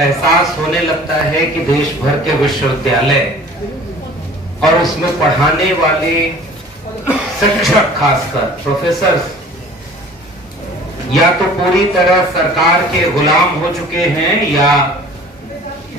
एहसास होने लगता है कि देश भर के विश्वविद्यालय और उसमें पढ़ाने वाले शिक्षक, खासकर प्रोफेसर, या तो पूरी तरह सरकार के गुलाम हो चुके हैं या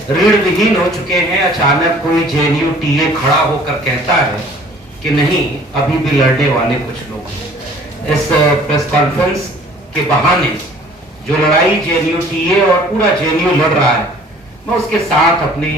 ऋण विहीन हो चुके हैं। अचानक कोई जेएनयू टीए खड़ा होकर कहता है कि नहीं, अभी भी लड़ने वाले कुछ लोग हैं। इस प्रेस कॉन्फ्रेंस के बहाने जो लड़ाई जेएनयू टीए और पूरा जेएनयू लड़ रहा है, मैं उसके साथ अपनी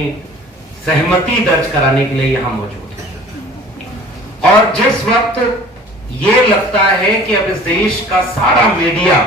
सहमति दर्ज कराने के लिए यहां मौजूद हूं। और जिस वक्त ये लगता है कि अब इस देश का सारा मीडिया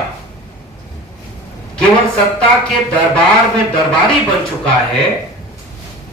केवल सत्ता के दरबार में दरबारी बन चुका है,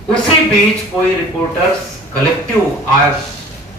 उसी बीच कोई रिपोर्टर्स कलेक्टिव आज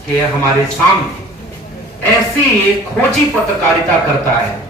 के हमारे सामने ऐसी खोजी पत्रकारिता करता है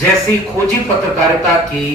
जैसी खोजी पत्रकारिता की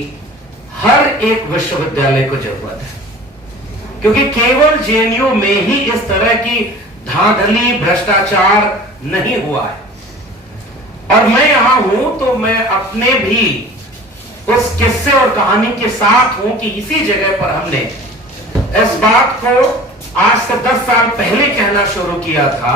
हर एक विश्वविद्यालय को जरूरत है। क्योंकि केवल जेएनयू में ही इस तरह की धांधली, भ्रष्टाचार नहीं हुआ है। और मैं यहां हूं तो मैं अपने भी उस किस्से और कहानी के साथ हूं कि इसी जगह पर हमने इस बात को आज से 10 साल पहले कहना शुरू किया था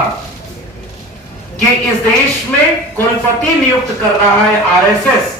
कि इस देश में कुलपति नियुक्त कर रहा है आरएसएस,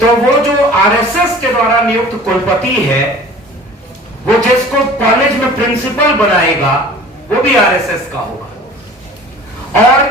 तो वो जो आरएसएस के द्वारा नियुक्त कुलपति है, वो जिसको कॉलेज में प्रिंसिपल बनाएगा वो भी आरएसएस का होगा। और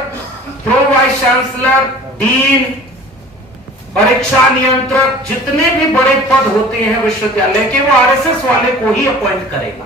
प्रो वाइस चांसलर, डीन, परीक्षा नियंत्रक, जितने भी बड़े पद होते हैं विश्वविद्यालय के, वो आरएसएस वाले को ही अपॉइंट करेगा।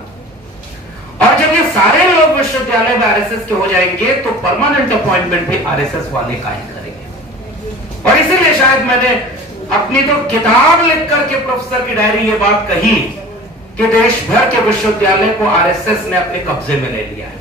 और जब ये सारे लोग विश्वविद्यालय में आरएसएस के हो जाएंगे तो परमानेंट अपॉइंटमेंट भी आरएसएस वाले का ही करेंगे। और इसीलिए शायद मैंने अपनी तो किताब लिख करके प्रोफेसर की डायरी ये बात कही कि देश भर के विश्वविद्यालय को आरएसएस ने अपने कब्जे में ले लिया है।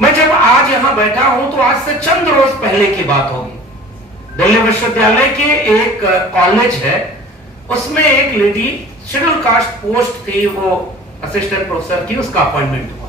मैं जब आज यहां बैठा हूं तो आज से चंद रोज पहले की बात होगी। दिल्ली विश्वविद्यालय के एक कॉलेज है, उसमें एक लेडी शेड्यूल कास्ट पोस्ट थी, वो असिस्टेंट प्रोफेसर की, उसका अपॉइंटमेंट हुआ।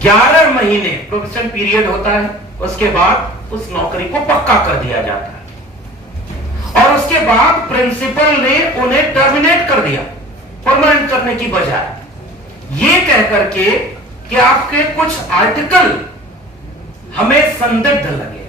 11 महीने प्रोफेशन पीरियड होता है, उसके बाद उस नौकरी को पक्का कर दिया जाता है। और उसके बाद प्रिंसिपल ने उन्हें टर्मिनेट कर दिया परमानेंट करने की बजाय, ये कहकर के कि आपके कुछ आर्टिकल हमें संदिग्ध लगे।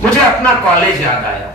मुझे अपना कॉलेज याद आया।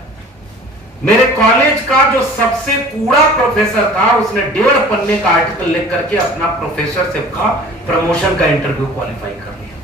मेरे कॉलेज का जो सबसे कूड़ा प्रोफेसर था, उसने 1.5 पन्ने का आर्टिकल लिख करके अपना प्रोफेसरशिप का प्रमोशन का इंटरव्यू क्वालिफाई कर लिया।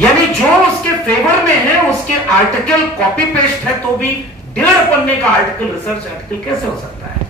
यानी जो उसके फेवर में है उसके आर्टिकल कॉपी पेस्ट है, तो भी 1.5 पन्ने का आर्टिकल, रिसर्च आर्टिकल कैसे हो सकता है?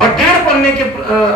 और 1.5 पन्ने के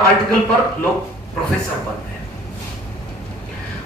आर्टिकल पर लोग प्रोफेसर बन गए।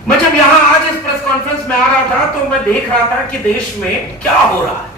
मैं जब यहां आज इस प्रेस कॉन्फ्रेंस में आ रहा था तो मैं देख रहा था कि देश में क्या हो रहा है।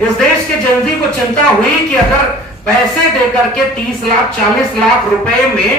इस देश के जनजी को चिंता हुई कि अगर पैसे देकर के 30 लाख 40 लाख रुपए में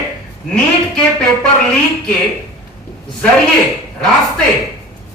नीट के पेपर लीक के जरिए रास्ते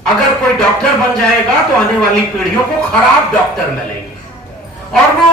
अगर कोई डॉक्टर बन जाएगा तो आने वाली पीढ़ियों को खराब डॉक्टर मिलेंगे। और वो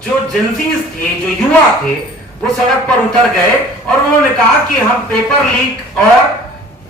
जो जनजीज थे, जो युवा थे, वो सड़क पर उतर गए और उन्होंने कहा कि हम पेपर लीक और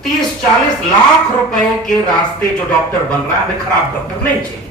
30-40 लाख रुपए के रास्ते जो डॉक्टर बन रहा है, हमें खराब डॉक्टर नहीं चाहिए।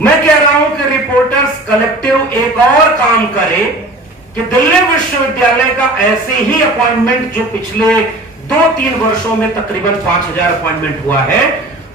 मैं कह रहा हूं कि रिपोर्टर्स कलेक्टिव एक और काम करे कि दिल्ली विश्वविद्यालय का ऐसे ही अपॉइंटमेंट जो पिछले 2-3 वर्षों में तकरीबन 5000 अपॉइंटमेंट हुआ है,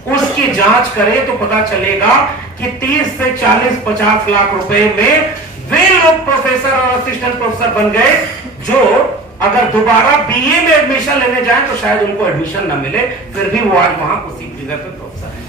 उसकी जांच करे तो पता चलेगा कि 30 से 40-50 लाख रुपए में वे लोग प्रोफेसर और असिस्टेंट प्रोफेसर बन गए जो अगर दोबारा बीए में एडमिशन लेने जाएं तो शायद उनको एडमिशन ना मिले, फिर भी वो आज वहां उसी जगह पे प्रोफेसर है।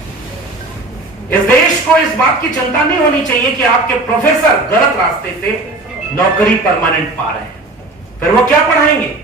इस देश को इस बात की चिंता नहीं होनी चाहिए कि आपके प्रोफेसर गलत रास्ते से नौकरी परमानेंट पा रहे हैं, फिर वो क्या पढ़ाएंगे?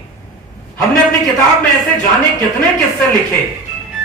हमने अपनी किताब में ऐसे जाने कितने किस्से लिखे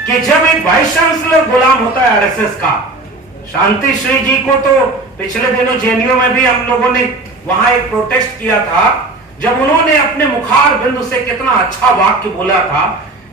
कि जब एक वाइस चांसलर गुलाम होता है आरएसएस का। शांति श्री जी को तो पिछले दिनों जेएनयू में भी हम लोगों ने वहां एक प्रोटेस्ट किया था, जब उन्होंने अपने मुखार बिंदु से कितना अच्छा वाक्य बोला था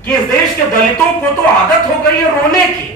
कि इस देश के दलितों को तो आदत हो गई है रोने की,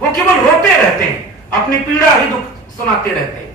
वो केवल रोते रहते हैं, अपनी पीड़ा ही दुख सुनाते रहते हैं।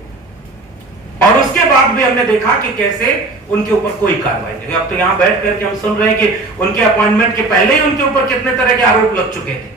और उसके बाद भी हमने देखा कि कैसे उनके ऊपर कोई कार्रवाई नहीं। अब तो यहां बैठ करके हम सुन रहे हैं कि उनके अपॉइंटमेंट के पहले ही उनके ऊपर कितने तरह के आरोप लग चुके थे।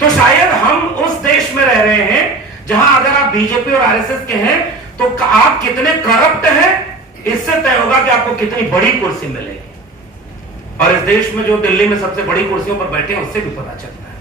तो शायद हम उस देश में रह रहे हैं जहां अगर आप बीजेपी और आरएसएस के हैं तो आप कितने करप्ट हैं इससे तय होगा कि आपको कितनी बड़ी कुर्सी मिलेगी। और इस देश में जो दिल्ली में सबसे बड़ी कुर्सियों पर बैठे हैं उससे भी पता चलता है।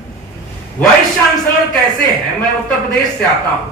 वाइस चांसलर कैसे हैं? मैं उत्तर प्रदेश से आता हूं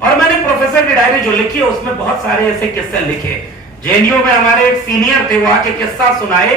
और मैंने प्रोफेसर की डायरी जो लिखी है उसमें बहुत सारे ऐसे किस्से लिखे। जेएनयू में हमारे एक सीनियर थे, वो आके किस्सा सुनाए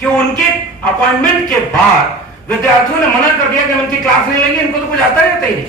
कि उनके अपॉइंटमेंट के बाद विद्यार्थियों ने मना कर दिया कि हम इनकी क्लास नहीं लेंगे, इनको तो कुछ आता ही नहीं।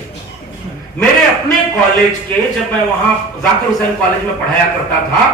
मेरे अपने कॉलेज के, जब मैं वहां जाकिर हुसैन कॉलेज में पढ़ाया करता था,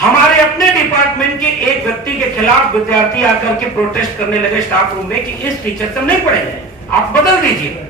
हमारे अपने डिपार्टमेंट के एक व्यक्ति के खिलाफ विद्यार्थी आकर के प्रोटेस्ट करने लगे स्टाफ रूम में कि इस टीचर से हम नहीं पढ़ेंगे, आप बदल दीजिए।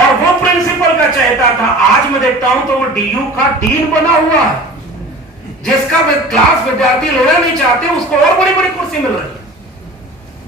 और वो प्रिंसिपल का चहेता था। आज मैं देखता हूं तो वो डीयू का डीन बना हुआ है। जिसका क्लास विद्यार्थी लेना नहीं चाहते उसको और बड़ी बड़ी कुर्सी मिल रही है।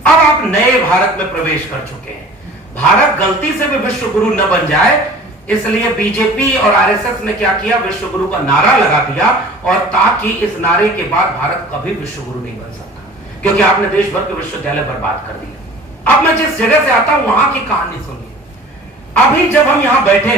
अब आप नए भारत में प्रवेश कर चुके हैं। भारत गलती से भी विश्व गुरु न बन जाए, इसलिए बीजेपी और आरएसएस ने क्या किया, विश्व गुरु का नारा लगा दिया, और ताकि इस नारे के बाद भारत कभी विश्व गुरु नहीं बन सकता, क्योंकि आपने देश भर के विश्वविद्यालय बर्बाद कर दिया। अब मैं जिस जगह से आता हूं वहां की कहानी सुनिए। अभी जब हम यहां बैठे,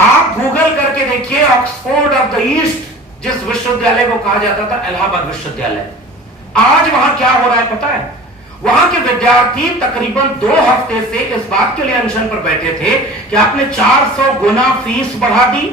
आप गूगल करके देखिए ऑक्सफोर्ड ऑफ द ईस्ट, जिस विश्वविद्यालय को कहा जाता था इलाहाबाद विश्वविद्यालय, आज वहां क्या हो रहा है पता है? वहां के विद्यार्थी तकरीबन 2 हफ्ते से इस बात के लिए अनशन पर बैठे थे कि आपने 400 गुना फीस बढ़ा दी,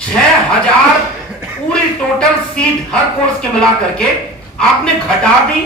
6000 पूरी टोटल सीट हर कोर्स के मिला करके आपने घटा दी,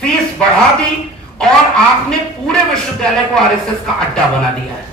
फीस बढ़ा दी, और आपने पूरे विश्वविद्यालय को आरएसएस का अड्डा बना दिया है।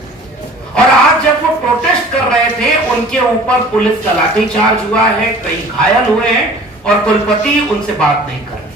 और आज जब वो प्रोटेस्ट कर रहे थे, उनके ऊपर पुलिस का लाठीचार्ज हुआ है, कई घायल हुए हैं, और कुलपति उनसे बात नहीं कर रहे।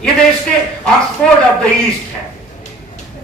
ये देश के ऑक्सफोर्ड ऑफ द ईस्ट है।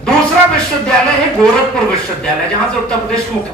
दूसरा विश्वविद्यालय है गोरखपुर विश्वविद्यालय, जहां से उत्तर प्रदेश के मुख्यमंत्री